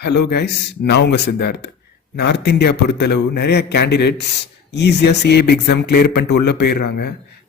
Hello guys, நான் உங்கள் Siddharth. North India பொறுத்தளவு நிறைய கேண்டிடேட்ஸ் ஈஸியாக சிஏபி எக்ஸாம் கிளியர் பண்ணிட்டு உள்ளே போயிடுறாங்க.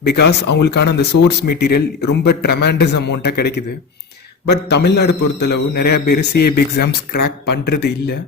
பிகாஸ் அவங்களுக்கான அந்த சோர்ஸ் மெட்டீரியல் ரொம்ப ட்ரெமெண்டஸ் அமௌண்ட்டாக கிடைக்குது. பட் தமிழ்நாடு பொறுத்தளவு நிறையா பேர் சிஏபி எக்ஸாம்ஸ் கிராக் பண்ணுறது இல்லை.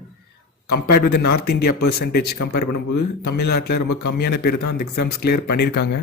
Compared with north India percentage compare பண்ணும்போது தமிழ்நாட்டில் ரொம்ப கம்மியான பேர் தான் அந்த எக்ஸாம்ஸ் கிளியர் பண்ணியிருக்காங்க.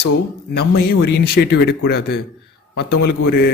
ஸோ நம்ம ஏன் ஒரு இனிஷியேட்டிவ் எடுக்கக்கூடாது, மற்றவங்களுக்கு ஒரு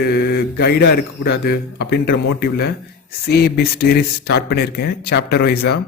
கைடாக இருக்கக்கூடாது அப்படின்ற மோட்டிவில் சிஏபி சீரிஸ் ஸ்டார்ட் பண்ணியிருக்கேன் சாப்டர் வைஸாக.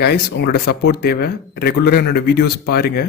கைஸ், உங்களோட சப்போர்ட் தேவை. ரெகுலராக என்னோடய வீடியோஸ் பாருங்கள்.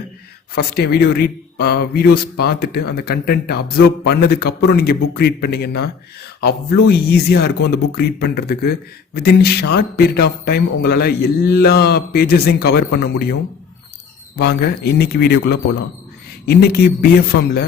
ஃபஸ்ட் என் வீடியோஸ் பார்த்துட்டு அந்த கண்டென்ட்டை அப்சர்வ் பண்ணதுக்கப்புறம் நீங்கள் புக் ரீட் பண்ணிங்கன்னா அவ்வளோ ஈஸியாக இருக்கும் அந்த புக் ரீட் பண்ணுறதுக்கு. Within short period of time உங்களால் எல்லா பேஜஸையும் கவர் பண்ண முடியும். வாங்க இன்னைக்கு வீடியோக்குள்ளே போகலாம். இன்றைக்கி பிஎஃப்எம்மில்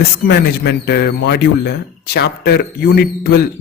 ரிஸ்க் மேனேஜ்மெண்ட் மாடியூலில் சாப்டர் யூனிட் 12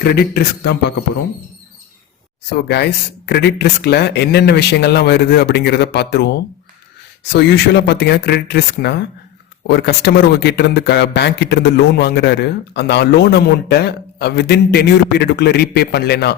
கிரெடிட் ரிஸ்க் தான் பார்க்க போகிறோம். ஸோ கைஸ், கிரெடிட் ரிஸ்கில் என்னென்ன விஷயங்கள்லாம் வருது அப்படிங்கிறத பார்த்துருவோம். ஸோ யூஸ்வலாக பார்த்தீங்கன்னா கிரெடிட் ரிஸ்க்னா ஒரு கஸ்டமர் உங்கள் கிட்டேருந்து பேங்க் கிட்டேருந்து லோன் வாங்குறாரு. அந்த லோன் அமௌண்ட்டை வித்தின் டென்யூர் பீரியடுக்குள்ளே ரீபே பண்ணலைன்னா,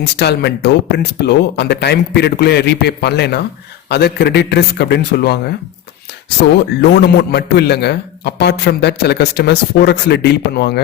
இன்ஸ்டால்மெண்ட்டோ பிரின்சிபலோ அந்த டைம் பீரியடுக்குள்ளே ரீபே பண்ணலைன்னா அதை கிரெடிட் ரிஸ்க் அப்படின்னு சொல்லுவாங்க. ஸோ லோன் அமௌண்ட் மட்டும் இல்லைங்க, அப்பார்ட் ஃப்ரம் தட் சில கஸ்டமர்ஸ் ஃபோரெக்ஸில் டீல் பண்ணுவாங்க.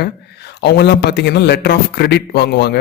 அவங்கெல்லாம் பார்த்தீங்கன்னா லெட்டர் ஆஃப் கிரெடிட் வாங்குவாங்க.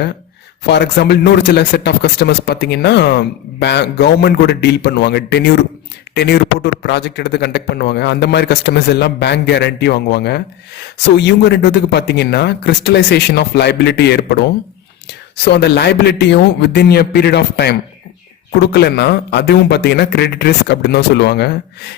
ஃபார் எக்ஸாம்பிள் இன்னொரு சில செட் ஆஃப் கஸ்டமர்ஸ் பார்த்தீங்கன்னா கவர்மெண்ட் கூட டீல் பண்ணுவாங்க. டென்யூர் போட்டு ஒரு ப்ராஜெக்ட் எடுத்து கண்டக்ட் பண்ணுவாங்க. அந்த மாதிரி கஸ்டமர்ஸ் எல்லாம் பேங்க் கேரண்டி வாங்குவாங்க. ஸோ இவங்க ரெண்டுத்துக்கு பார்த்தீங்கன்னா கிறிஸ்டலைசேஷன் ஆஃப் லைபிலிட்டி ஏற்படும். ஸோ அந்த லைபிலிட்டியும் within a period of time கொடுக்கலன்னா அதுவும் பார்த்தீங்கன்னா கிரெடிட் ரிஸ்க் அப்படின்னு தான் சொல்லுவாங்க.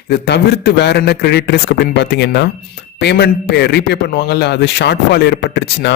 இதை தவிர்த்து வேற என்ன கிரெடிட் ரிஸ்க் அப்படின்னு பார்த்தீங்கன்னா, பேமெண்ட் ரீபே பண்ணுவாங்கல்ல, அது ஷார்ட் ஃபால் ஏற்பட்டுருச்சுன்னா,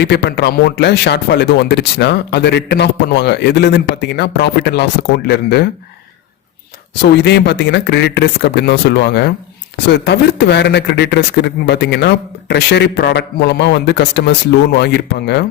ரீபே பண்ணுற அமௌண்ட்டில் ஷார்ட் ஃபால் எதுவும் வந்துருச்சுன்னா அதை ரிட்டர்ன் ஆஃப் பண்ணுவாங்க. எதுலேருந்துன்னு பார்த்தீங்கன்னா ப்ராஃபிட் அண்ட் லாஸ் அக்கௌண்ட்லேருந்து. ஸோ இதையும் பார்த்தீங்கன்னா கிரெடிட் ரிஸ்க் அப்படின்னு தான் சொல்லுவாங்க. ஸோ இதை தவிர்த்து வேற என்ன கிரெடிட் ரிஸ்க் இருக்குன்னு பார்த்தீங்கன்னா, ட்ரெஷரி ப்ராடக்ட் மூலமாக கஸ்டமர்ஸ் லோன் வாங்கியிருப்பாங்க.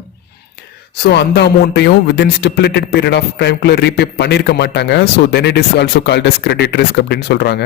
ஸோ அந்த அமௌண்ட்டையும் வித்தின் ஸ்டிப்புலேட்டட் பீரியட் ஆஃப் டைம்குள்ளே ரீபே பண்ணியிருக்க மாட்டாங்க. So then it is also called as credit risk அப்படின்னு சொல்கிறாங்க.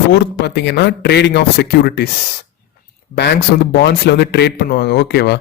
ஃபோர்த் பார்த்தீங்கன்னா ட்ரேடிங் ஆஃப் செக்யூரிட்டிஸ். பேங்க்ஸ் பாண்ட்ஸில் ட்ரேட் பண்ணுவாங்க, ஓகேவா?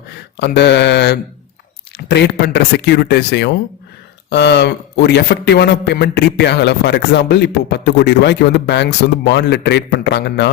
அந்த ட்ரேட் பண்ணுற செக்யூரிட்டிஸையும் ஒரு எஃபெக்டிவான பேமெண்ட் ரீபே ஆகலை. ஃபார் எக்ஸாம்பிள், இப்போ 10 கோடி ரூபாய்க்கு பேங்க்ஸ் பாண்டில் ட்ரேட் பண்ணுறாங்கன்னா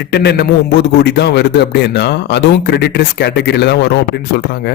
ரிட்டர்ன் என்னமோ 9 கோடி தான் வருது அப்படின்னா அதுவும் கிரெடிட் ரிஸ்க் கேட்டகரியில் தான் வரும் அப்படின்னு சொல்கிறாங்க.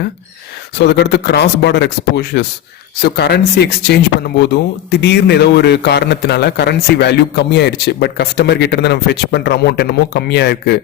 ஸோ அதுக்கடுத்து cross border exposures. So currency exchange பண்ணும்போதும் திடீர்னு ஏதோ ஒரு காரணத்தினால கரன்சி வேல்யூ கம்மியாயிருச்சு, பட் கஸ்டமர் கிட்ட இருந்து நம்ம ஃபெச் பண்ணுற அமௌண்ட் என்னமோ கம்மியாக இருக்கு.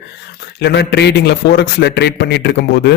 இல்லைன்னா ட்ரேடிங்கில் ஃபோரெக்ஸில் ட்ரேட் பண்ணிட்டு இருக்கும்போது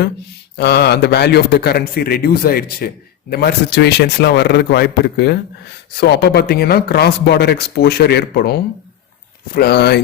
அந்த value of the currency reduce ஆயிடுச்சு. இந்த மாதிரி சுச்சுவேஷன்ஸ்லாம் வர்றதுக்கு வாய்ப்பு இருக்கு. ஸோ அப்போ பார்த்தீங்கன்னா கிராஸ் பார்டர் எக்ஸ்போஷர் ஏற்படும்.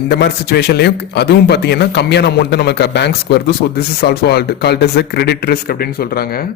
இந்த மாதிரி சுச்சுவேஷன்லையும் அதுவும் பார்த்தீங்கன்னா கம்மியான அமௌண்ட் தான் நமக்கு பேங்க்ஸ்க்கு வருது. So this is also called as a credit risk அப்படின்னு சொல்றாங்க.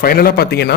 ஃபைனலாக பார்த்தீங்கன்னா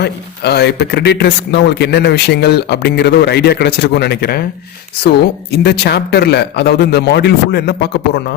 இப்போ கிரெடிட் ரிஸ்க்னா உங்களுக்கு என்னென்ன விஷயங்கள் அப்படிங்கிறத ஒரு ஐடியா கிடைச்சிருக்கும்னு நினைக்கிறேன். ஸோ இந்த சாப்டரில், அதாவது இந்த மாடியூல் ஃபுல் என்ன பார்க்க போகிறோம்னா,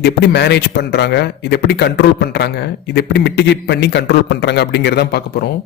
இது எப்படி மேனேஜ் பண்ணுறாங்க, இது எப்படி கண்ட்ரோல் பண்ணுறாங்க, இது எப்படி மிட்டிகேட் பண்ணி கண்ட்ரோல் பண்ணுறாங்க அப்படிங்கிறதான் பார்க்க போகிறோம்.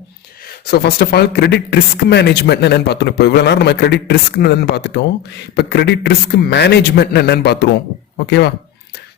So first of all credit risk management என்னன்னு பார்த்துட்டோம். இப்போ இவ்வளோ நேரம் நம்ம கிரெடிட் ரிஸ்க் என்னன்னு பார்த்துட்டோம். இப்போ கிரெடிட் ரிஸ்க் மேனேஜ்மெண்ட் என்னன்னு பார்த்துருவோம், ஓகேவா?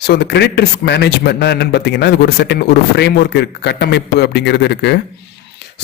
ஸோ இந்த கிரெடிட் ரிஸ்க் மேனேஜ்மெண்ட்னா என்னன்னு பார்த்தீங்கன்னா, அதுக்கு ஒரு செட்டின் ஒரு ஃப்ரேம் ஒர்க் இருக்கு, கட்டமைப்பு அப்படிங்கிறது இருக்கு.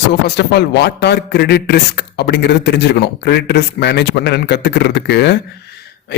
So first of all what are credit risk அப்படிங்கிறது தெரிஞ்சிருக்கணும். கிரெடிட் ரிஸ்க் மேனேஜ்மெண்ட் என்னன்னு கத்துக்கிறதுக்கு,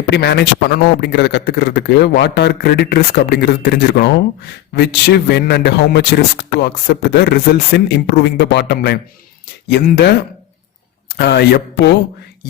எப்படி மேனேஜ் பண்ணணும் அப்படிங்கிறத கத்துக்கிறதுக்கு வாட் ஆர் கிரெடிட் ரிஸ்க் அப்படிங்கிறது தெரிஞ்சிருக்கணும். Which, when and how much risk to accept the results in improving the bottom line. எந்த எப்போ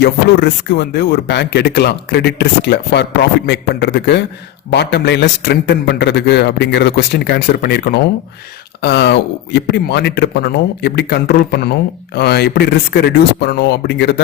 எவ்வளோ ரிஸ்க் ஒரு பேங்க் எடுக்கலாம் கிரெடிட் ரிஸ்க்ல ஃபார் ப்ராஃபிட் மேக் பண்ணுறதுக்கு, பாட்டம் லைன்ல ஸ்ட்ரென்தன் பண்ணுறதுக்கு அப்படிங்கிறத கொஸ்டினுக்கு ஆன்சர் பண்ணியிருக்கணும். எப்படி மானிட்டர் பண்ணணும், எப்படி கண்ட்ரோல் பண்ணணும், எப்படி ரிஸ்க்கை ரெடியூஸ் பண்ணணும் அப்படிங்கிறத,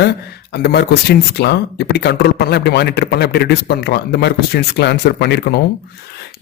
அந்த மாதிரி கொஸ்டின்ஸ்க்கெலாம் எப்படி கண்ட்ரோல் பண்ணலாம், எப்படி மானிட்டர் பண்ணலாம், எப்படி ரெடியூஸ் பண்ணுறான், இந்த மாதிரி கொஸ்டின்ஸ்க்கெலாம் ஆன்சர் பண்ணியிருக்கணும்.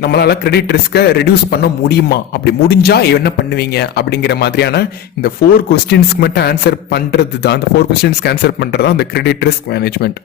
நம்மளால கிரெடிட் ரிஸ்க்கை ரெடியூஸ் பண்ண முடியுமா, அப்படி முடிஞ்சா என்ன பண்ணுவீங்க அப்படிங்கிற மாதிரியான இந்த 4 கொஸ்டின்ஸ்க்கு மட்டும் ஆன்சர் பண்றது தான், அந்த 4 கொஸ்டின்ஸ்க்கு ஆன்சர் பண்றது தான் இந்த கிரெடிட் ரிஸ்க் மேனேஜ்மெண்ட்.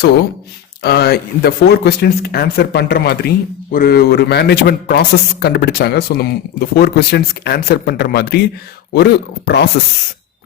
ஸோ இந்த 4 கொஸ்டின்ஸ்க்கு ஆன்சர் பண்ற மாதிரி ஒரு மேனேஜ்மெண்ட் ப்ராசஸ் கண்டுபிடிச்சாங்க. ஸோ இந்த 4 கொஸ்டின்ஸ்க்கு ஆன்சர் பண்ற மாதிரி ஒரு process,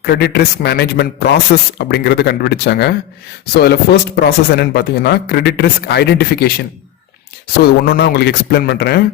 credit risk management process அப்படிங்கிறது கண்டுபிடிச்சாங்க. ஸோ அதில் ஃபர்ஸ்ட் ப்ராசஸ் என்னன்னு பார்த்தீங்கன்னா கிரெடிட் ரிஸ்க் ஐடென்டிஃபிகேஷன். ஸோ இது ஒன்று ஒன்றா உங்களுக்கு எக்ஸ்பிளைன் பண்ணுறேன்.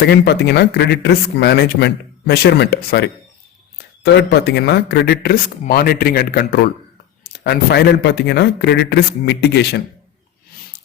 செகண்ட் பார்த்தீங்கன்னா credit risk management measurement sorry. Third பார்த்தீங்கன்னா credit risk monitoring and control. And final பார்த்தீங்கன்னா credit risk mitigation.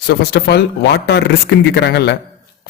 So first of all what are ரிஸ்க்னு கேட்குறாங்கல்ல,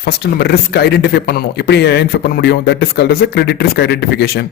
ஃபர்ஸ்ட் நம்ம ரிஸ்க் ஐடென்டிஃபை பண்ணணும். எப்படி ஐடென்டிஃபை பண்ண முடியும்? That is called as credit risk identification.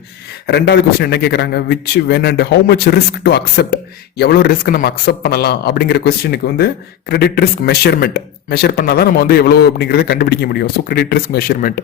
ரெண்டாவது கொஸ்டின் என்ன கேட்குறாங்க, which when and how much risk to accept, எவ்வளோ ரிஸ்க் நம்ம அக்செப்ட் பண்ணலாம் அப்படிங்கிற கொஸ்டினுக்கு வந்து கிரெடிட் ரிஸ்க் மெஷர்மெண்ட் மெஷர் பண்ணாதான் நம்ம வந்து எவ்வளோ அப்படிங்கிறத கண்டுபிடிக்க முடியும். So credit risk measurement.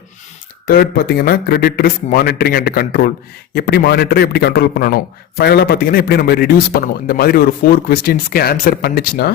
Third பார்த்தீங்கன்னா credit risk monitoring and control, எப்படி மானிட்டர் எப்படி கண்ட்ரோல் பண்ணணும். ஃபைனலாக பார்த்தீங்கன்னா எப்படி நம்ம ரெடியூஸ் பண்ணணும். இந்த மாதிரி ஒரு 4 கொஸ்டின்ஸ்க்கு ஆன்சர் பண்ணிச்சுன்னா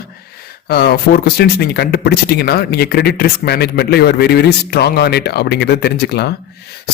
4 கொஸ்டின்ஸ் நீங்கள் கண்டுபிடிச்சிட்டிங்கன்னா நீங்கள் கிரெடிட் ரிஸ்க் மேனேஜ்மெண்ட்டில் you are very very strong on it அப்படிங்கிறத தெரிஞ்சுக்கலாம்.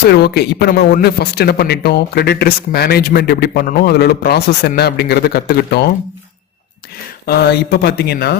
சரி ஓகே, இப்போ நம்ம ஃபர்ஸ்ட் என்ன பண்ணிட்டோம், கிரெடிட் ரிஸ்க் மேனேஜ்மெண்ட் எப்படி பண்ணணும், அதில் உள்ள ப்ராசஸ் என்ன அப்படிங்கிறத கற்றுக்கிட்டோம். இப்போ பார்த்தீங்கன்னா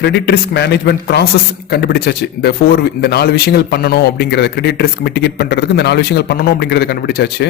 கிரெடிட் ரிஸ்க் மேனேஜ்மெண்ட் ப்ராசஸ் கண்டுபிடிச்சாச்சு. இந்த 4 விஷயங்கள் பண்ணணும் அப்படிங்கிறத, கிரெடிட் ரிஸ்க் மிட்டிகேட் பண்ணுறதுக்கு இந்த 4 விஷயங்கள் பண்ணணும் அப்படிங்கிறத கண்டுபிடிச்சாச்சு.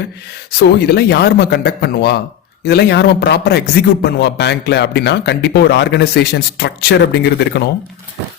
ஸோ இதெல்லாம் யாருமா கண்டக்ட் பண்ணுவா, இதெல்லாம் யாருமா ப்ராப்பராக எக்ஸிக்யூட் பண்ணுவா பேங்க்ல அப்படின்னா கண்டிப்பாக ஒரு ஆர்கனைசேஷன் ஸ்ட்ரக்சர் அப்படிங்கிறது இருக்கணும்.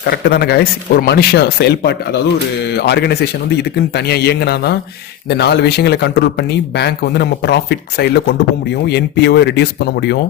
கரெக்டு தானே கைஸ்? ஒரு மனுஷன் செயல்பாட்டு, அதாவது ஒரு ஆர்கனைசேஷன் வந்து இதுக்குன்னு தனியாக இயங்கினா தான் இந்த 4 விஷயங்களை கண்ட்ரோல் பண்ணி பேங்க் வந்து நம்ம ப்ராஃபிட் சைடில் கொண்டு போக முடியும், என்பிஓவை ரெடியூஸ் பண்ண முடியும்.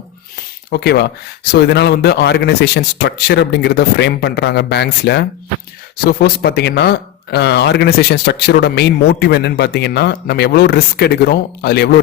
ஓகேவா? ஸோ இதனால வந்து ஆர்கனைசேஷன் ஸ்ட்ரக்சர் அப்படிங்கிறத ஃப்ரேம் பண்ணுறாங்க பேங்க்ஸில். ஸோ ஃபர்ஸ்ட் பார்த்தீங்கன்னா ஆர்கனைசேஷன் ஸ்ட்ரக்சரோட மெயின் மோட்டிவ் என்னன்னு பார்த்தீங்கன்னா நம்ம எவ்வளோ ரிஸ்க் எடுக்கிறோம், அதில் எவ்வளோ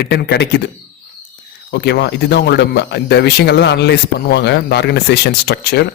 ரிட்டர்ன் கிடைக்குது. ஓகேவா? இதுதான் உங்களோட இந்த விஷயங்கள்லாம் அனலைஸ் பண்ணுவாங்க இந்த ஆர்கனைசேஷன் ஸ்ட்ரக்சர்.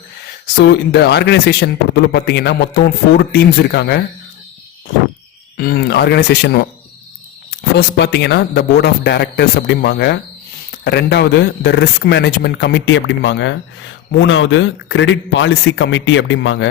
ஸோ இந்த ஆர்கனைசேஷன் பொறுத்தவரை பார்த்தீங்கன்னா மொத்தம் 4 டீம்ஸ் இருக்காங்க ஆர்கனைசேஷன். ஃபர்ஸ்ட் பார்த்தீங்கன்னா த போர்ட் ஆஃப் டைரக்டர்ஸ் அப்படிம்பாங்க. ரெண்டாவது த ரிஸ்க் மேனேஜ்மெண்ட் கமிட்டி அப்படிம்பாங்க. மூணாவது கிரெடிட் பாலிசி கமிட்டி அப்படிம்பாங்க.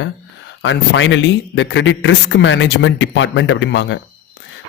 And finally the credit risk management department அப்படிம்பாங்க.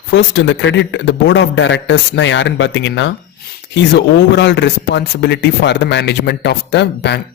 ஃபர்ஸ்ட் இந்த போர்ட் ஆஃப் டைரக்டர்ஸ்னா யாருன்னு பார்த்தீங்கன்னா he is the overall responsibility for the management of the bank.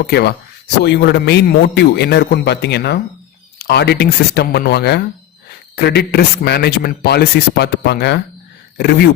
ஓகேவா? ஸோ இவங்களோட மெயின் மோட்டிவ் என்ன இருக்குன்னு பார்த்தீங்கன்னா ஆடிட்டிங் சிஸ்டம் பண்ணுவாங்க, கிரெடிட் ரிஸ்க் மேனேஜ்மெண்ட் பாலிசிஸ் பார்த்துப்பாங்க,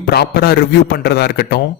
ப்ராப்பராக ரிவ்யூ பண்ணுறதா இருக்கட்டும்,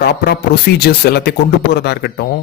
ப்ராப்பராக ப்ரொசீஜர்ஸ் எல்லாத்தையும் கொண்டு போகிறதா இருக்கட்டும்,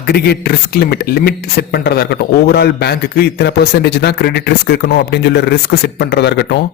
அக்ரிகேட் ரிஸ்க் லிமிட் செட் பண்ணுறதா இருக்கட்டும், ஓவரால் பேங்க்குக்கு இத்தனை % தான் கிரெடிட் ரிஸ்க் இருக்கணும் அப்படின்னு சொல்லி ரிஸ்க் செட் பண்ணுறதா இருக்கட்டும்,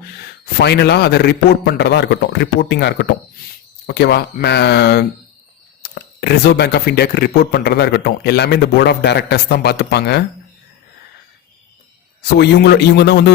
ஃபைனலாக அதை ரிப்போர்ட் பண்ணுறதா இருக்கட்டும், ரிப்போர்ட்டிங்காக இருக்கட்டும். ஓகேவா? ரிசர்வ் பேங்க் ஆஃப் இந்தியாவுக்கு ரிப்போர்ட் பண்ணுறதா இருக்கட்டும், எல்லாமே இந்த போர்ட் ஆஃப் டைரக்டர்ஸ் தான் பார்த்துப்பாங்க. ஸோ இவங்க தான் வந்து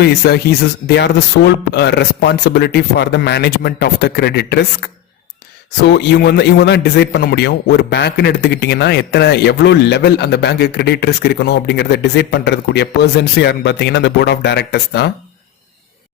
they are the sole responsibility for the management of the credit risk. So இவங்க தான் டிசைட் பண்ண முடியும். ஒரு பேங்க்னு எடுத்துக்கிட்டிங்கன்னா எவ்வளோ லெவல் அந்த பேங்க்கு கிரெடிட் ரிஸ்க் இருக்கணும் அப்படிங்கிறத டிசைட் பண்ணுறதுக்கூடிய பர்சன்ஸ் யாருன்னு பார்த்தீங்கன்னா இந்த போர்ட் ஆஃப் டைரக்டர்ஸ் தான்.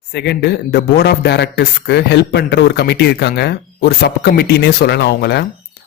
செகண்டு, இந்த போர்ட் ஆஃப் டைரக்டர்ஸ்க்கு ஹெல்ப் பண்ணுற ஒரு கமிட்டி இருக்காங்க, ஒரு சப் கமிட்டினே சொல்லலாம் அவங்கள.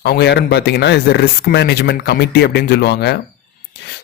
அவங்க யாருன்னு பார்த்தீங்கன்னா is the risk management committee அப்படின்னு சொல்லுவாங்க.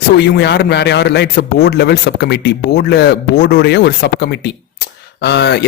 ஸோ இவங்க யாருன்னு வேற யாரும் இல்லை, it's a board level sub committee. போர்டோடைய ஒரு சப் கமிட்டி.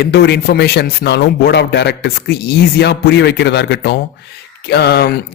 எந்த ஒரு இன்ஃபர்மேஷன்ஸ்னாலும் போர்ட் ஆஃப் டைரக்டர்ஸ்க்கு ஈஸியாக புரிய வைக்கிறதா இருக்கட்டும்,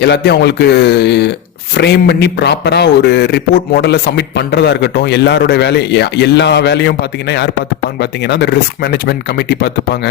எல்லாத்தையும் அவங்களுக்கு ஃப்ரேம் பண்ணி ப்ராப்பராக ஒரு ரிப்போர்ட் மாடலில் சப்மிட் பண்ணுறதா இருக்கட்டும், எல்லா வேலையும் பார்த்தீங்கன்னா யார் பார்த்துப்பாங்கன்னு பார்த்தீங்கன்னா இந்த ரிஸ்க் மேனேஜ்மெண்ட் கமிட்டி பார்த்துப்பாங்க.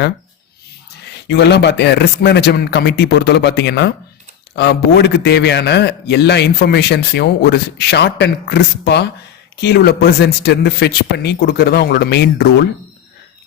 இவங்கெல்லாம் ரிஸ்க் மேனேஜ்மெண்ட் கமிட்டி பொறுத்தவரை பார்த்தீங்கன்னா போர்டுக்கு தேவையான எல்லா இன்ஃபர்மேஷன்ஸையும் ஒரு ஷார்ட் அண்ட் கிறிஸ்பாக கீழே உள்ள பர்சன்ஸ்டேருந்து ஃபெச் பண்ணி கொடுக்கறது அவங்களோட மெயின் ரோல்.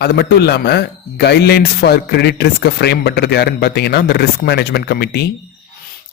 அது மட்டும் இல்லாமல் கைட்லைன்ஸ் ஃபார் கிரெடிட் ரிஸ்க்கை ஃப்ரேம் பண்ணுறது யாருன்னு பார்த்தீங்கன்னா இந்த risk management committee.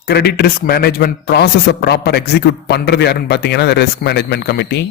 Credit risk management ப்ராசஸை ப்ராப்பர் எக்ஸிக்யூட் பண்ணுறது யாருன்னு பார்த்தீங்கன்னா இந்த risk management committee.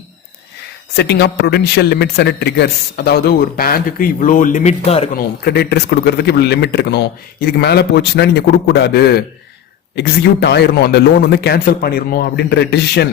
Setting up Prudential limits and triggers, அதாவது ஒரு பேங்க்குக்கு இவ்வளோ லிமிட் தான் இருக்கணும், கிரெடிட் ரிஸ்க் கொடுக்கறதுக்கு இவ்வளோ லிமிட் இருக்கணும், இதுக்கு மேலே போச்சுன்னா நீங்கள் கொடுக்கக்கூடாது, எக்ஸிக்யூட் ஆயிடணும், அந்த லோன் வந்து கேன்சல் பண்ணிடணும் அப்படின்ற டெசிஷன்,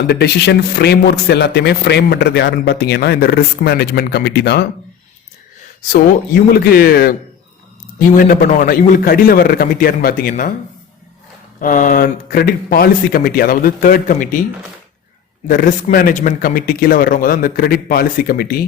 அந்த டெசிஷன் ஃப்ரேம் ஒர்க்ஸ் எல்லாத்தையுமே ஃப்ரேம் பண்ணுறது யாருன்னு பார்த்தீங்கன்னா இந்த ரிஸ்க் மேனேஜ்மெண்ட் கமிட்டி தான். ஸோ இவங்க என்ன பண்ணுவாங்கன்னா இவங்களுக்கு அடியில் வர்ற கமிட்டி யாருன்னு பார்த்தீங்கன்னா கிரெடிட் பாலிசி கமிட்டி, அதாவது தேர்ட் கமிட்டி. இந்த ரிஸ்க் மேனேஜ்மெண்ட் கமிட்டி கீழே வர்றவங்க தான் இந்த கிரெடிட் பாலிசி கமிட்டி.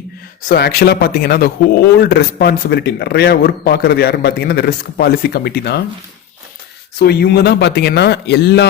ஸோ ஆக்சுவலாக பார்த்தீங்கன்னா இந்த ஹோல் ரெஸ்பான்சிபிலிட்டி நிறைய ஒர்க் பார்க்கறது யாருன்னு பார்த்தீங்கன்னா இந்த ரிஸ்க் பாலிசி கமிட்டி தான். ஸோ இவங்க தான் பார்த்தீங்கன்னா எல்லா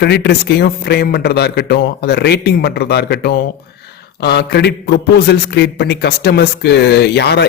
கிரெடிட் ரிஸ்கையும் ஃப்ரேம் பண்ணுறதா இருக்கட்டும், அதை ரேட்டிங் பண்ணுறதா இருக்கட்டும், கிரெடிட் ப்ரொபோசல்ஸ் கிரியேட் பண்ணி கஸ்டமர்ஸ்க்கு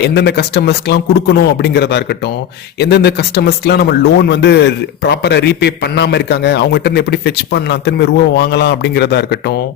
எந்தெந்த கஸ்டமர்ஸ்க்குலாம் கொடுக்கணும் அப்படிங்கிறதா இருக்கட்டும், எந்தெந்த கஸ்டமர்ஸ்க்குலாம் நம்ம லோன் வந்து ப்ராப்பராக ரீபே பண்ணாமல் இருக்காங்க அவங்ககிட்ட இருந்து எப்படி ஃபெச் பண்ணலாம், திரும்ப ரூபா வாங்கலாம் அப்படிங்கிறதா இருக்கட்டும்,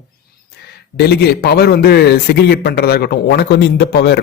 பவர் வந்து செக்ரிகேட் பண்றதா இருக்கட்டும், உனக்கு வந்து இந்த பவர்,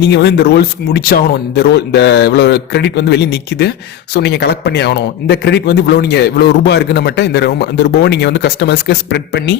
நீங்க வந்து இந்த ரோல்ஸ் முடிச்சாகணும், இந்த இவ்வளவு கிரெடிட் வந்து வெளியே நிக்குது, ஸோ நீங்க கலெக்ட் பண்ணி ஆகணும், இந்த கிரெடிட் வந்து இவ்வளவு ரூபாய் இருக்கு நம்மகிட்ட, இந்த ரூபாவை நீங்க வந்து கஸ்டமர்ஸ்க்கு ஸ்ப்ரெட் பண்ணி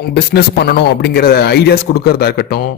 உங்க பிசினஸ் பண்ணணும் அப்படிங்கிற ஐடியாஸ் கொடுக்கறதா இருக்கட்டும்,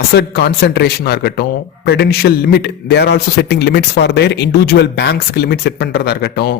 அசட் கான்சென்ட்ரேஷனா இருக்கட்டும், prudential limit, they are also setting limits for their individual பேங்க்ஸ்க்கு லிமிட் செட் பண்றதா இருக்கட்டும்,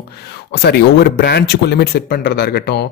ஒவ்வொரு பிரான்ச்சுக்கும் லிமிட் செட் பண்றதா இருக்கட்டும்,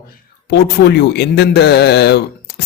போர்ட்ஃபோலியோ எந்தெந்த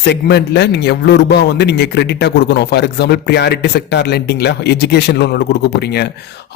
செக்மெண்ட்ல நீங்க எவ்வளவு ரூபாய் வந்து நீங்க கிரெடிட்டா கொடுக்கணும். ஃபார் எக்ஸாம்பிள் ப்ரியாரிட்டி செக்டார் லெண்டிங்ல எஜுகேஷன் லோன் எவ்வளவு கொடுக்க போறீங்க,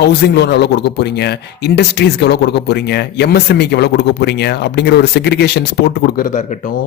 ஹவுசிங் லோன் எவ்வளவு கொடுக்க போறீங்க, இண்டஸ்ட்ரீஸ்க்கு எவ்வளவு கொடுக்க போறீங்க, எம்எஸ்எம்இக்கு எவ்வளவு கொடுக்க போறீங்க அப்படிங்கிற ஒரு செக்ரிகேஷன்ஸ் போட்டு கொடுக்கறதா இருக்கட்டும்.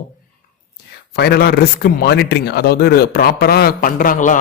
ஃபைனலா ரிஸ்க் மானிட்டரிங், அதாவது ப்ராப்பரா பண்றாங்களா,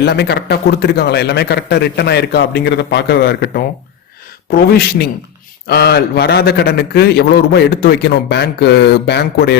எல்லாமே கரெக்டா கொடுத்துருக்காங்களா, எல்லாமே கரெக்டா ரிட்டர்ன் ஆயிருக்கா அப்படிங்கறத பாக்குறதா இருக்கட்டும். ப்ரொவிஷனிங், வராத கடனுக்கு எவ்வளவு ரூபாய் எடுத்து வைக்கணும் பேங்கோட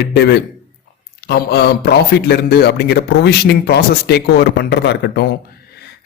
ப்ராஃபிட்ல இருந்து அப்படிங்கிற ப்ரொவிஷனிங் ப்ராசஸ் டேக் ஓவர் பண்றதா இருக்கட்டும்.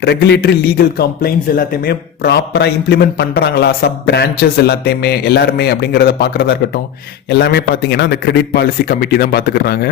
ரெகுலேட்டரி லீகல் கம்ப்ளைண்ட்ஸ் எல்லாத்தையுமே ப்ராப்பரா இம்ப்ளிமெண்ட் பண்றாங்களா சப் பிரான்ச்சஸ் எல்லாருமே அப்படிங்கறத பாக்குறதா இருக்கட்டும். எல்லாமே பாத்தீங்கன்னா அந்த கிரெடிட் பாலிசி கமிட்டி தான் பாத்துக்கிறாங்க.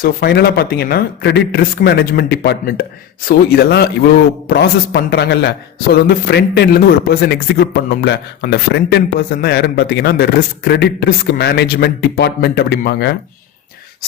ஸோ ஃபைனலாக பார்த்தீங்கன்னா credit risk management department. So இதெல்லாம் இவ்வளோ ப்ராசஸ் பண்ணுறாங்கல்ல, ஸோ அது வந்து ஃப்ரண்ட் எண்ட்லேருந்து ஒரு பர்சன் எக்ஸிக்யூட் பண்ணணும்ல, அந்த ஃப்ரண்ட் எண்ட் பர்சன் தான் யாருன்னு பார்த்தீங்கன்னா அந்த கிரெடிட் ரிஸ்க் மேனேஜ்மெண்ட் டிபார்ட்மெண்ட் அப்படிம்பாங்க.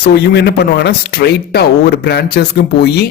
ஸோ இவங்க என்ன பண்ணுவாங்கன்னா ஸ்ட்ரைட்டாக ஒவ்வொரு பிரான்ச்சஸ்க்கும் போய்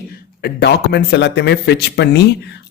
டாக்குமெண்ட்ஸ் எல்லாத்தையுமே ஃபெச் பண்ணி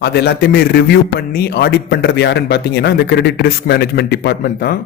அது எல்லாத்தையுமே ரிவ்யூ பண்ணி ஆடிட் பண்ணுறது யாருன்னு பார்த்தீங்கன்னா இந்த கிரெடிட் ரிஸ்க் மேனேஜ்மெண்ட் டிபார்ட்மெண்ட் தான்.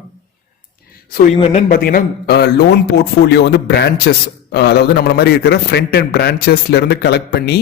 ஸோ இவங்க என்னன்னு பார்த்தீங்கன்னா லோன் போர்ட்ஃபோலியோ வந்து பிரான்ச்சஸ், அதாவது நம்மள மாதிரி இருக்கிற ஃப்ரண்ட் அண்ட் பிரான்ச்சஸ்ல இருந்து கலெக்ட் பண்ணி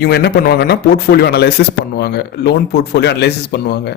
இவங்க என்ன பண்ணுவாங்கன்னா போர்ட்ஃபோலியோ அனலைசிஸ் பண்ணுவாங்க, லோன் போர்ட்ஃபோலியோ அனலைசிஸ் பண்ணுவாங்க.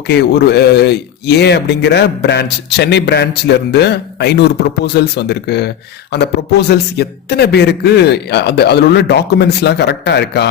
ஓகே, ஒரு ஏ அப்படிங்கிற பிரான்ச், சென்னை பிரான்ச்ல இருந்து 500 ப்ரொபோசல்ஸ் வந்திருக்கு. அந்த ப்ரொபோசல்ஸ் எத்தனை பேருக்கு அதில் உள்ள டாக்குமெண்ட்ஸ்லாம் கரெக்டா இருக்கா,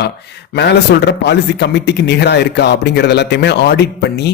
மேல சொல்ற பாலிசி கமிட்டிக்கு நிகரா இருக்கா அப்படிங்கறது எல்லாத்தையுமே ஆடிட் பண்ணி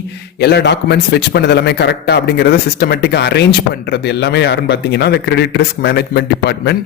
எல்லா டாக்குமெண்ட்ஸ் ஃபெச் பண்ணது எல்லாமே கரெக்டா அப்படிங்கறத சிஸ்டமேட்டிக்கா அரேஞ்ச் பண்றது எல்லாமே யாருன்னு பாத்தீங்கன்னா அந்த credit risk management department.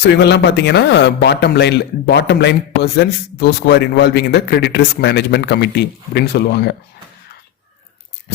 So இவங்கெல்லாம் பார்த்தீங்கன்னா bottom line persons, those who are involving in the credit risk management committee அப்படின்னு சொல்லுவாங்க.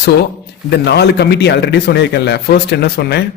ஸோ இந்த 4 கமிட்டி ஆல்ரெடி சொல்லியிருக்கேன்ல. ஃபர்ஸ்ட் என்ன சொன்னேன்,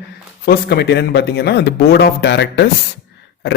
ஃபர்ஸ்ட் கமிட்டி என்னன்னு பார்த்தீங்கன்னா the போர்ட் ஆஃப் டைரக்டர்ஸ்,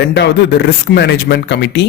ரெண்டாவது the ரிஸ்க் மேனேஜ்மெண்ட் கமிட்டி,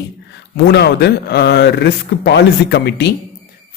மூணாவது ரிஸ்க் பாலிசி கமிட்டி,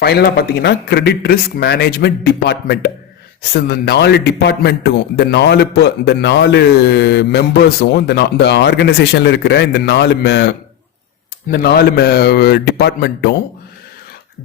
ஃபைனலாக பார்த்தீங்கன்னா credit risk management department. So இந்த 4 டிபார்ட்மெண்ட்டும் இந்த 4 மெம்பர்ஸும் இந்த ஆர்கனைசேஷன்ல இருக்கிற இந்த 4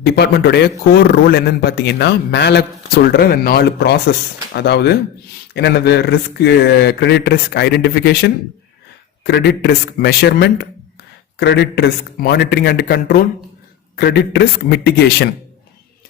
டிபார்ட்மெண்ட்டோடைய கோர் ரோல் என்னன்னு பார்த்தீங்கன்னா மேலே சொல்ற 4 ப்ராசஸ், அதாவது என்னென்னது, credit risk identification, credit risk measurement, credit risk monitoring and control, credit risk mitigation.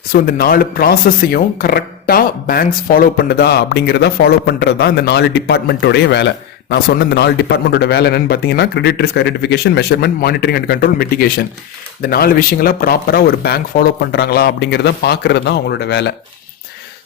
So இந்த 4 ப்ராசஸையும் கரெக்டா பேங்க்ஸ் ஃபாலோ பண்ணுதா அப்படிங்கிறத ஃபாலோ பண்றது தான் இந்த 4 டிபார்ட்மெண்ட்டோடைய வேலை. நான் சொன்ன இந்த 4 டிபார்ட்மெண்ட்டோட வேலை என்னன்னு பார்த்தீங்கன்னா credit risk identification, measurement, monitoring and control, mitigation. இந்த 4 விஷயங்கள ப்ராப்பரா ஒரு பேங்க் ஃபாலோ பண்றாங்களா அப்படிங்கிறத பாக்குறது தான் அவங்களோட வேலை.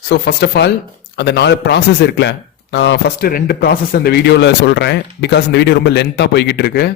ஸோ ஃபர்ஸ்ட் ஆஃப் ஆல் அந்த 4 ப்ராசஸ் இருக்குல்ல, நான் ஃபர்ஸ்ட் 2 ப்ராசஸ் இந்த வீடியோல சொல்றேன், பிகாஸ் இந்த வீடியோ ரொம்ப லென்த்தா போய்கிட்டு இருக்கு.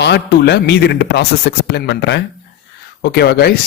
பார்ட் 2ல மீதி 2 ப்ராசஸ் எக்ஸ்பிளைன் பண்றேன். ஓகேவா கைஸ்?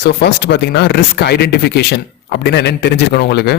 ஸோ ஃபர்ஸ்ட் பார்த்தீங்கன்னா ரிஸ்க் ஐடென்டிஃபிகேஷன் அப்படின்னா என்னன்னு தெரிஞ்சிருக்கணும் உங்களுக்கு.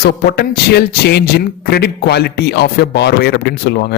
So potential change in credit quality of a borrower அப்படின்னு சொல்லுவாங்க.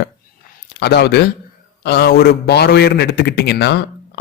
அதாவது ஒரு பார்வேயர்னு எடுத்துக்கிட்டிங்கன்னா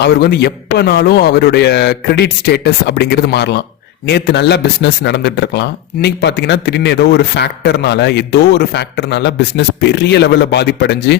அவருக்கு வந்து எப்போனாலும் அவருடைய கிரெடிட் ஸ்டேட்டஸ் அப்படிங்கிறது மாறலாம். நேற்று நல்லா பிஸ்னஸ் நடந்துட்டு இருக்கலாம், இன்னைக்கு பார்த்தீங்கன்னா திடீர்னு ஏதோ ஒரு ஃபேக்டர்னால பிஸ்னஸ் பெரிய லெவலில் பாதிப்படைஞ்சு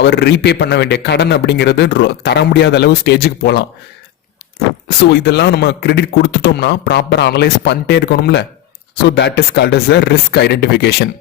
அவர் ரீபே பண்ண வேண்டிய கடன் அப்படிங்கிறது தர முடியாத அளவு ஸ்டேஜுக்கு போகலாம். ஸோ இதெல்லாம் நம்ம கிரெடிட் கொடுத்துட்டோம்னா ப்ராப்பராக அனலைஸ் பண்ணிட்டே இருக்கணும்ல. So that is called as a risk identification.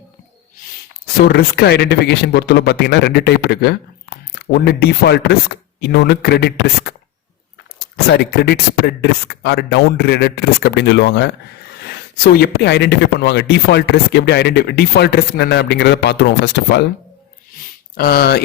So risk identification பொறுத்தவரை பார்த்தீங்கன்னா 2 டைப் இருக்கு. ஒன்று டிஃபால்ட் ரிஸ்க், இன்னொன்று credit spread risk or downgraded risk அப்படின்னு சொல்லுவாங்க. ஸோ எப்படி ஐடென்டிஃபை பண்ணுவாங்க டிஃபால்ட் ரிஸ்க், டிஃபால்ட் ரிஸ்க் என்ன அப்படிங்கிறத பார்த்துருவோம். First of all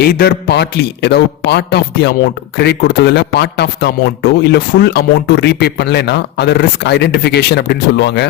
either partly, ஏதாவது part of the amount credit கொடுத்ததுல பார்ட் ஆஃப் த அமௌண்ட்டோ இல்லை ஃபுல் அமௌண்ட்டோ ரீபே பண்ணலைன்னா அதை ரிஸ்க் ஐடென்டிஃபிகேஷன் அப்படின்னு சொல்லுவாங்க.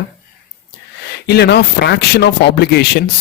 இல்லைனா fraction of applications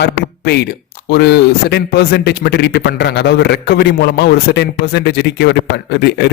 are be paid, ஒரு செர்டன் பெர்சன்டேஜ் மட்டும் ரீபே பண்றாங்க, அதாவது ரெக்கவரி மூலமா ஒரு செர்டன் பெர்சன்டேஜ்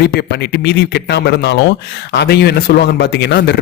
ரீபே பண்ணிட்டு மீதி கெட்டாம இருந்தாலும் அதையும் என்ன சொல்லுவாங்கன்னு பாத்தீங்கன்னா அந்த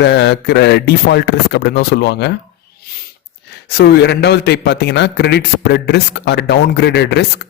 டிஃபால்ட் ரிஸ்க் அப்படின்னு தான் சொல்லுவாங்க. ஸோ 2வது டைப் பார்த்தீங்கன்னா credit spread risk or downgraded risk.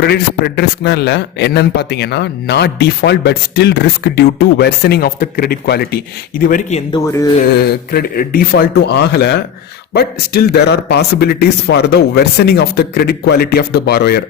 Credit spread ரிஸ்க்னா இல்லை, என்னன்னு பார்த்தீங்கன்னா not default but still risk due to worsening of the credit quality. இது வரைக்கும் எந்த ஒரு டிஃபால்ட்டும் ஆகலை, but still there are possibilities for the worsening of the credit quality of the borrower.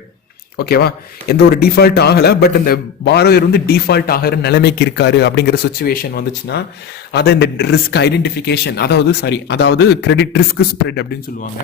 ஓகேவா, எந்த ஒரு டிஃபால்ட் ஆகலை, பட் அந்த பாரோயர் வந்து டிஃபால்ட் ஆகிற நிலைமைக்கு இருக்காரு அப்படிங்கிற சுச்சுவேஷன் வந்துச்சுன்னா அதை இந்த ரிஸ்க் ஐடென்டிஃபிகேஷன், அதாவது கிரெடிட் ரிஸ்க் ஸ்ப்ரெட் அப்படின்னு சொல்லுவாங்க.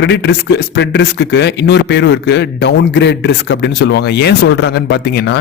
கிரெடிட் ரிஸ்க் ஸ்ப்ரெட் ரிஸ்க்கு இன்னொரு பேரும் இருக்கு, டவுன் கிரேட் ரிஸ்க் அப்படின்னு சொல்லுவாங்க. ஏன் சொல்றாங்கன்னு பார்த்தீங்கன்னா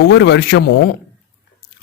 ஒவ்வொரு வருஷமும்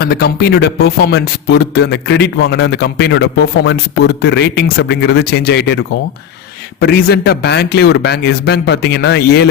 அந்த கம்பெனியோட பெர்ஃபார்மன்ஸ் பொறுத்து, அந்த கிரெடிட் வாங்கின அந்த கம்பெனியோட பெர்ஃபார்மன்ஸ் பொறுத்து ரேட்டிங்ஸ் அப்படிங்கிறது சேஞ்ச் ஆகிட்டே இருக்கும். இப்போ ரீசெண்டாக பேங்க்லேயே ஒரு பேங்க், எஸ் பேங்க் பார்த்தீங்கன்னா A+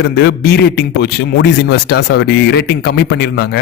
இருந்து B ரேட்டிங் போச்சு. மூடிஸ் இன்வெஸ்டர்ஸ் அப்படி ரேட்டிங் கம்மி பண்ணியிருந்தாங்க.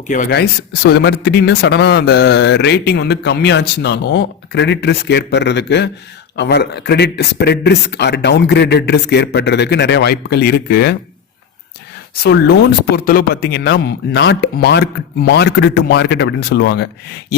ஓகேவா கைஸ், ஸோ இது மாதிரி திடீர்னு சடனாக அந்த ரேட்டிங் வந்து கம்மியாச்சுனாலும் கிரெடிட் ரிஸ்க் ஏற்படுறதுக்கு, credit spread risk or downgraded risk ஏற்படுறதுக்கு நிறைய வாய்ப்புகள் இருக்கு. ஸோ லோன்ஸ் பொறுத்தளவு பார்த்தீங்கன்னா நாட் மார்க்கெட் டு மார்க்கெட் அப்படின்னு சொல்லுவாங்க.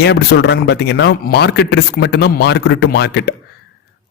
ஏன் அப்படி சொல்றாங்கன்னு பார்த்தீங்கன்னா மார்க்கெட் ரிஸ்க் மட்டும்தான் market to market.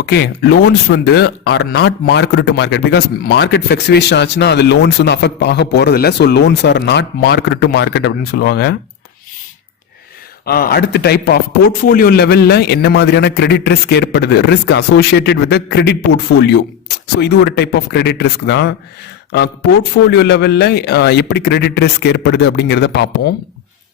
Okay, loans வந்து are not market to market because market fluctuation ஆச்சுன்னா அது லோன்ஸ் வந்து அஃபெக்ட் ஆக போறது இல்லை. So loans are not market to market அப்படின்னு சொல்லுவாங்க. அடுத்த டைப் ஆஃப் போர்ட்ஃபோலியோ லெவல்ல என்ன மாதிரியான கிரெடிட் ரிஸ்க் ஏற்படுது, risk associated with credit portfolio. So இது ஒரு டைப் ஆஃப் கிரெடிட் ரிஸ்க் தான். போர்ட்ஃபோலியோ லெவல்ல எப்படி கிரெடிட் ரிஸ்க் ஏற்படுது அப்படிங்கிறத பார்ப்போம்.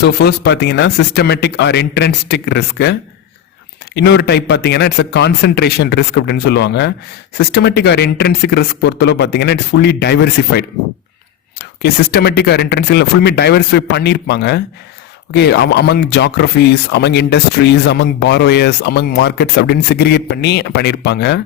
ஸோ ஃபர்ஸ்ட் பார்த்தீங்கன்னா சிஸ்டமேட்டிக் ஆர் இன்ட்ரென்ஸ்டிக் ரிஸ்க். இன்னொரு டைப் பார்த்தீங்கன்னா இட்ஸ் அ கான்சென்ட்ரேஷன் ரிஸ்க் அப்படின்னு சொல்லுவாங்க. சிஸ்டமேட்டிக் ஆர் இன்ட்ரென்சிக் ரிஸ்க் பொறுத்தளவு பார்த்தீங்கன்னா it's fully diversified. Okay, systematic or intrinsic fully diversify பண்ணியிருப்பாங்க. Okay, among geographies, among industries, among borrowers, among markets அப்படின்னு segregate பண்ணியிருப்பாங்க.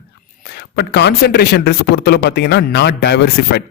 But concentration risk பொறுத்தளவு பார்த்தீங்கன்னா நாட் டைவர்சிஃபைட்.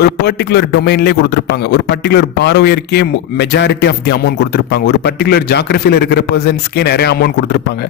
ஒரு பர்டிகுலர் டொமைன்லேயே கொடுத்துருப்பாங்க. ஒரு பர்டிகுலர் பாரோயருக்கே மெஜாரிட்டி ஆஃப் தி அமௌண்ட் கொடுத்துருப்பாங்க. ஒரு பர்டிகுலர் ஜியாகிரபியில் இருக்கிற பர்சன்ஸ்க்கே நிறைய அமௌண்ட் கொடுத்துருப்பாங்க.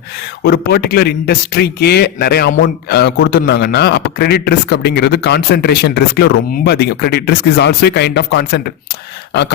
ஒரு பர்டிகுலர் இண்டஸ்ட்ரிக்கே நிறைய அமௌண்ட் கொடுத்துருந்தாங்கன்னா அப்போ கிரெடிட் ரிஸ்க் அப்படிங்கிறது கான்சென்ட்ரேஷன் ரிஸ்க்ல ரொம்ப அதிகம். Credit risk is also kind of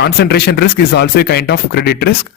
concentration risk is also kind of credit risk.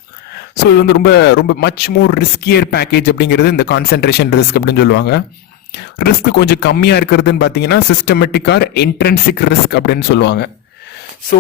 So இது வந்து ரொம்ப ரொம்ப மச் மோர் ரிஸ்கியர் பேக்கேஜ் அப்படிங்கிறது இந்த கான்சென்ட்ரேஷன் ரிஸ்க் அப்படின்னு சொல்லுவாங்க. ரிஸ்க் கொஞ்சம் கம்மியா இருக்கிறதுன்னு பாத்தீங்கன்னா சிஸ்டமேட்டிக் ஆர் இன்ட்ரென்சிக் ரிஸ்க் அப்படின்னு சொல்லுவாங்க. ஸோ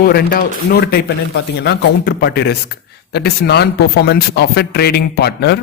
இன்னொரு டைப் என்னன்னு பாத்தீங்கன்னா counterparty risk, that is non performance of a trading partner.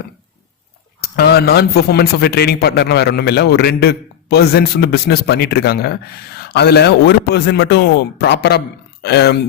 Non performance of a trading பார்ட்னர்னா வேற ஒன்றும் இல்லை, ஒரு 2 பர்சன்ஸ் வந்து பிஸ்னஸ் பண்ணிட்டு இருக்காங்க. அதுல ஒரு பர்சன் மட்டும் ப்ராப்பரா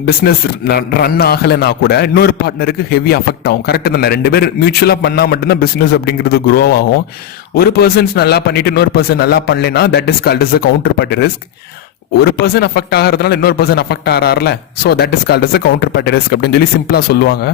பிஸ்னஸ் ரன் ஆகலைன்னா கூட இன்னொரு பார்ட்னருக்கு ஹெவி அஃபெக்ட் ஆகும். கரெக்ட் தானே? 2 பேர் மியூச்சுவலா பண்ணா மட்டும்தான் பிசினஸ் அப்படிங்கிறது க்ரோ ஆகும். ஒரு பர்சன்ஸ் நல்லா பண்ணிட்டு இன்னொரு பர்சன் நல்லா பண்ணலைன்னா that is called as a counterparty risk. ஒரு பர்சன் அஃபெக்ட் ஆகிறதுனால இன்னொரு பர்சன் அஃபெக்ட் ஆகிறார்ல, so that is called as a counterparty risk அப்படின்னு சொல்லி சிம்பிளா சொல்லுவாங்க.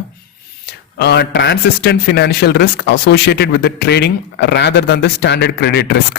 Transistent financial risk associated with the trading rather than the standard credit risk.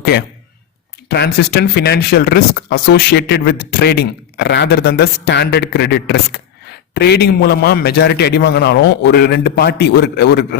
Okay. Transistent financial risk associated with trading rather than the standard credit risk. Trading மூலமா majority அடி வாங்கினாலும், ஒரு 2 party ஒரு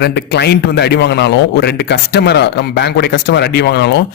2 client வந்து அடி வாங்கினாலும், ஒரு 2 கஸ்டமரா நம்ம பேங்கோட கஸ்டமர் அடி வாங்கினாலும்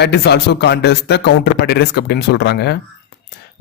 that is also called as the counterparty risk அப்படின்னு சொல்றாங்க.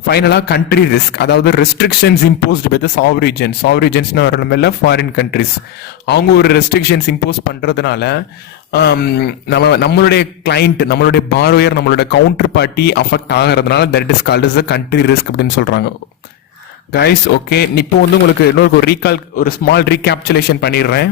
ஃபைனலா கண்ட்ரி ரிஸ்க், அதாவது restrictions imposed by the sovereigns. சாவரிஜன்ஸ்னா வரல ஃபாரின் கண்ட்ரிஸ், அவங்க ஒரு ரெஸ்ட்ரிக்ஷன்ஸ் இம்போஸ் பண்றதுனால நம்மளுடைய கிளைண்ட், நம்மளுடைய பாரோயர், நம்மளோட கவுண்டர் பார்ட்டி அஃபெக்ட் ஆகிறதுனால that is called as the country risk அப்படின்னு சொல்றாங்க. கைஸ் ஓகே, இப்போ வந்து உங்களுக்கு இன்னொரு ஒரு ஸ்மால் ரீகேப்சுலேஷன் பண்ணிடுறேன்.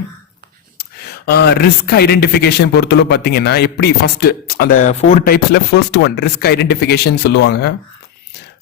ரிஸ்க் ஐடென்டிஃபிகேஷன் பொறுத்தளவு பார்த்தீங்கன்னா எப்படி ஃபர்ஸ்ட் அந்த 4 டைப்ஸ்ல ஃபர்ஸ்ட் ஒன் ரிஸ்க் ஐடென்டிஃபிகேஷன் சொல்லுவாங்க.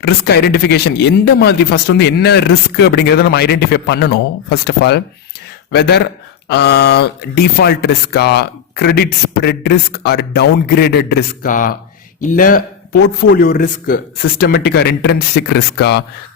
ரிஸ்க் ஐடென்டிஃபிகேஷன் எந்த மாதிரி ஃபர்ஸ்ட் வந்து என்ன ரிஸ்க் அப்படிங்கிறத நம்ம ஐடென்டிஃபை பண்ணணும். First of all whether default ரிஸ்கா, credit spread risk or downgraded ரிஸ்கா, இல்ல portfolio risk, systematic or intrinsic ரிஸ்கா,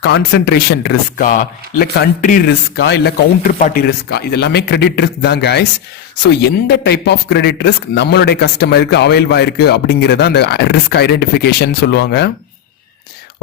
கான்சென்ட்ரேஷன் ரிஸ்கா, இல்ல கண்ட்ரி ரிஸ்கா, இல்ல கவுண்டர் பார்ட்டி ரிஸ்கா, இது எல்லாமே கிரெடிட் ரிஸ்க் தான் கைஸ். ஸோ எந்த டைப் ஆஃப் கிரெடிட் ரிஸ்க் நம்மளுடைய கஸ்டமருக்கு அவைலபிளா இருக்கு அப்படிங்கறத அந்த ரிஸ்க் ஐடென்டிஃபிகேஷன் சொல்லுவாங்க.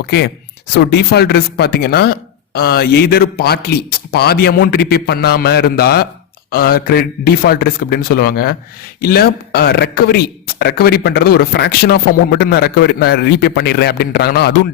ஓகே, ஸோ டிஃபால்ட் ரிஸ்க் பார்த்தீங்கன்னா எய்தர் பார்ட்லி பாதி அமௌண்ட் ரீபே பண்ணாம இருந்தா டிஃபால்ட் ரிஸ்க் அப்படின்னு சொல்லுவாங்க. இல்ல ரெக்கவரி பண்றது ஒரு ஃபிராக்ஷன் ஆஃப் அமௌண்ட் மட்டும் நான் ரீபே பண்ணிடுறேன் அப்படின்றாங்கன்னா அதுவும்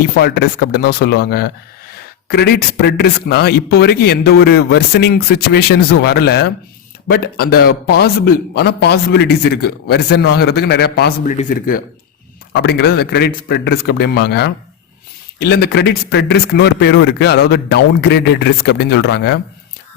டிஃபால்ட் ரிஸ்க் அப்படின்னு தான் சொல்லுவாங்க. கிரெடிட் ஸ்ப்ரெட் ரிஸ்க்னா இப்போ வரைக்கும் எந்த ஒரு வர்சனிங் சிச்சுவேஷன்ஸும் வரல, பட் அந்த பாசிபிலிட்டிஸ் இருக்கு, வெர்சன் ஆகிறதுக்கு நிறைய பாசிபிலிட்டிஸ் இருக்கு அப்படிங்கிறது அந்த கிரெடிட் ஸ்ப்ரெட் ரிஸ்க் அப்படிம்பாங்க. இல்லை இந்த கிரெடிட் ஸ்ப்ரெட் ரிஸ்க் இன்னொரு பேரும் இருக்கு, அதாவது டவுன் கிரேடட் ரிஸ்க் அப்படின்னு சொல்றாங்க.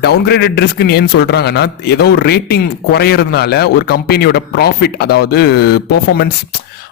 டவுன் கிரேடட் ரிஸ்க்னு ஏன்னு சொல்றாங்கன்னா, ஏதோ ஒரு ரேட்டிங் குறையறதுனால ஒரு கம்பெனியோட ப்ராஃபிட், அதாவது பெர்ஃபார்மன்ஸ்,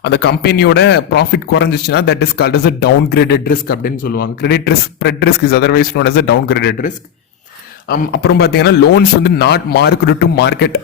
அந்த கம்பெனியோட ப்ராஃபிட் குறைஞ்சிச்சுன்னா that is called as a downgraded risk அப்படின்னு சொல்லுவாங்க. Credit risk spread risk is otherwise known as a downgraded risk. அப்புறம் பார்த்தீங்கன்னா லோன்ஸ் வந்து நாட் மார்க்கெட் டு மார்க்கெட்,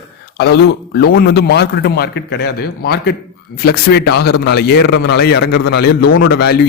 அதாவது லோன் வந்து மார்க்கெட் டு மார்க்கெட் கிடையாது. மார்க்கெட் ஃபிளக்சுவேட் ஆகிறதுனால, ஏறுறதுனால இறங்குறதுனாலே லோனோட வேல்யூ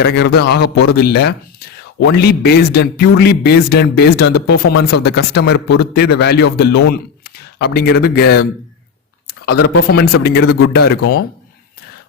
இறங்குறது ஆக போறது இல்லை. Only purely based on the performance of the customer பொறுத்தே the value of the loan அப்படிங்கிறது, அதோட பெர்ஃபார்மன்ஸ் அப்படிங்கிறது குட்டா இருக்கும்.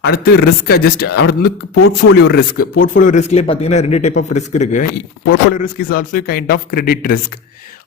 அடுத்து ரிஸ்க் அட்ஜஸ்ட், அடுத்து வந்து போர்ட்ஃபோலியோ ரிஸ்க். போர்ட்ஃபோலியோ ரிஸ்க்லேயே பார்த்தீங்கன்னா 2 டைப் ஆஃப் ரிஸ்க் இருக்கு. Portfolio risk is also kind of credit risk.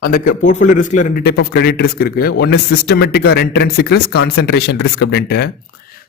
அந்த போர்ட்ஃபோலியோ ரிஸ்க்ல 2 டைப் ஆஃப் கிரெடிட் ரிஸ்க் இருக்கு. ஒன்னு systematic or intrinsic risk, concentration risk அப்படின்ட்டு.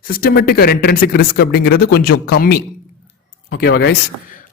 சிஸ்டமேட்டிக் ஆர் இன்ட்ரின்சிக் ரிஸ்க் அப்படிங்கிறது கொஞ்சம் கம்மி, ஓகேவா கைஸ்?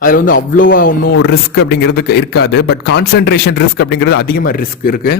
அதில் வந்து அவ்வளோவா ஒன்றும் ரிஸ்க் அப்படிங்கிறது இருக்காது. பட் கான்சென்ட்ரேஷன் ரிஸ்க் அப்படிங்கிறது அதிகமாக ரிஸ்க் இருக்கு.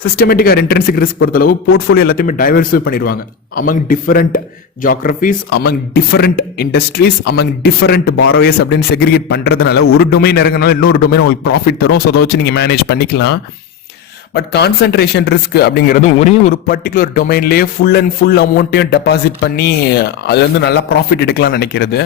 சிஸ்டமேட்டிக் ஆர் இன்ட்ரின்சிக் ரிஸ்க் பொறுத்தளவு போர்ட்ஃபோலியோ எல்லாத்தையுமே டைவர்சிஃபை பண்ணிடுவாங்க. Among different geographies, among different industries, among different borrowers அப்படின்னு செக்ரிகேட் பண்ணுறதுனால ஒரு டொமைன் இறங்கினால இன்னொரு டொமைன் உங்களுக்கு ப்ராஃபிட் தரும். ஸோ அதை வச்சு நீங்கள் மேனேஜ் பண்ணிக்கலாம். பட் கான்சென்ட்ரேஷன் ரிஸ்க் அப்படிங்கிறது ஒரே ஒரு பர்டிகுலர் டொமைன்லேயே ஃபுல் அமௌண்ட்டையும் டெபாசிட் பண்ணி அதுல இருந்து நல்லா ப்ராஃபிட் எடுக்கலாம்னு நினைக்கிறது.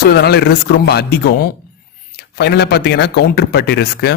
ஸோ இதனால ரிஸ்க் ரொம்ப அதிகம். ஃபைனலாக பார்த்தீங்கன்னா கவுண்டர் பார்ட்டி ரிஸ்க்.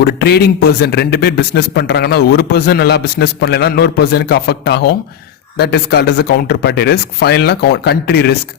ஒரு ட்ரேடிங் பர்சன் 2 பேர் பிஸ்னஸ் பண்ணுறாங்கன்னா ஒரு பர்சன் நல்லா பிஸ்னஸ் பண்ணலைன்னா இன்னொரு பர்சனுக்கு அஃபெக்ட் ஆகும். That is called as a counterparty risk. ஃபைனலாக கண்ட்ரி ரிஸ்க்.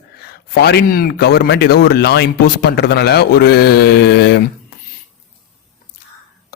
ஃபாரின் கவர்மெண்ட் ஏதோ ஒரு லா இம்போஸ் பண்ணுறதுனால ஒரு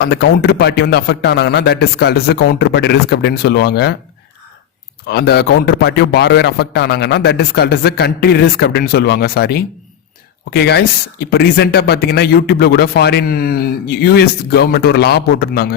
அந்த கவுண்டர் பார்ட்டி வந்து அஃபெக்ட் ஆனாங்கன்னா that is called as counterparty risk அப்படின்னு சொல்லுவாங்க. அந்த கவுண்டர் பார்ட்டியோ பாரோயர் அஃபெக்ட் ஆனாங்கன்னா that is called as country risk அப்படின்னு சொல்லுவாங்க. Sorry, okay guys. இப்போ ரீசெண்டாக பார்த்தீங்கன்னா யூடியூப்ல கூட யூஎஸ் கவர்மெண்ட் ஒரு லா போட்டிருந்தாங்க.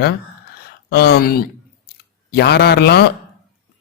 யாரெல்லாம்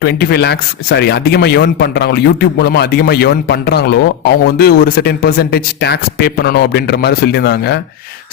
25 lakhs அதிகமாக ஏர்ன் பண்ணுறாங்களோ, யூடியூப் மூலமாக அதிகமாக ஏர்ன் பண்ணுறாங்களோ அவங்க வந்து ஒரு certain percentage டேக்ஸ் பே பண்ணணும் அப்படின்ற மாதிரி சொல்லியிருந்தாங்க.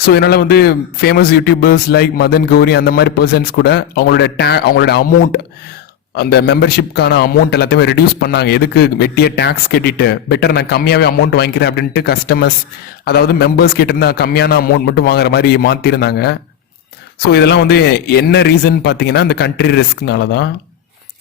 ஸோ இதனால் வந்து famous YouTubers like Madan Gowri அந்த மாதிரி பர்சன்ஸ் கூட அவங்களோட அமௌண்ட், அந்த மெம்பர்ஷிப்கான அமௌண்ட் எல்லாத்தையுமே ரெடியூஸ் பண்ணாங்க. எதுக்கு வெட்டிய டேக்ஸ் கட்டிட்டு பெட்டர் நான் கம்மியாகவே அமௌண்ட் வாங்கிக்கிறேன் அப்படின்ட்டு கஸ்டமர்ஸ், அதாவது மெம்பர்ஸ் கிட்ட இருந்தால் கம்மியான அமௌண்ட் மட்டும் வாங்குற மாதிரி மாற்றிருந்தாங்க. ஸோ இதெல்லாம் வந்து என்ன ரீசன் பார்த்தீங்கன்னா இந்த கண்ட்ரி ரிஸ்க்னால தான்.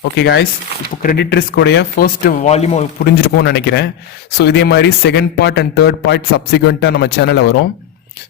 ஓகே காய்ஸ், இப்போ கிரெடிட் ரிஸ்கோடைய ஃபர்ஸ்ட் வால்யூம் உங்களுக்கு புரிஞ்சிருக்கும்னு நினைக்கிறேன். ஸோ இதே மாதிரி second part and third part சப்சிக்வெண்ட்டாக நம்ம சேனலில் வரும்.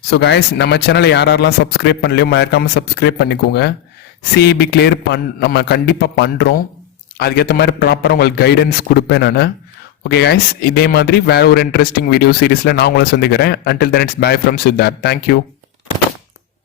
ஸோ காய்ஸ், நம்ம சேனலை யாரெல்லாம் சப்ஸ்கிரைப் பண்ணலையோ மறக்காமல் சப்ஸ்கிரைப் பண்ணிக்கோங்க. சிஏபி கிளியர் நம்ம கண்டிப்பாக பண்ணுறோம். அதுக்கேற்ற மாதிரி ப்ராப்பராக உங்களுக்கு கைடன்ஸ் கொடுப்பேன் நான். ஓகே காய்ஸ், இதே மாதிரி வேற ஒரு இன்ட்ரெஸ்டிங் வீடியோ சீரீஸில் நான் உங்களை சந்திக்கிறேன். Until then it's by from Siddharth. Thank you.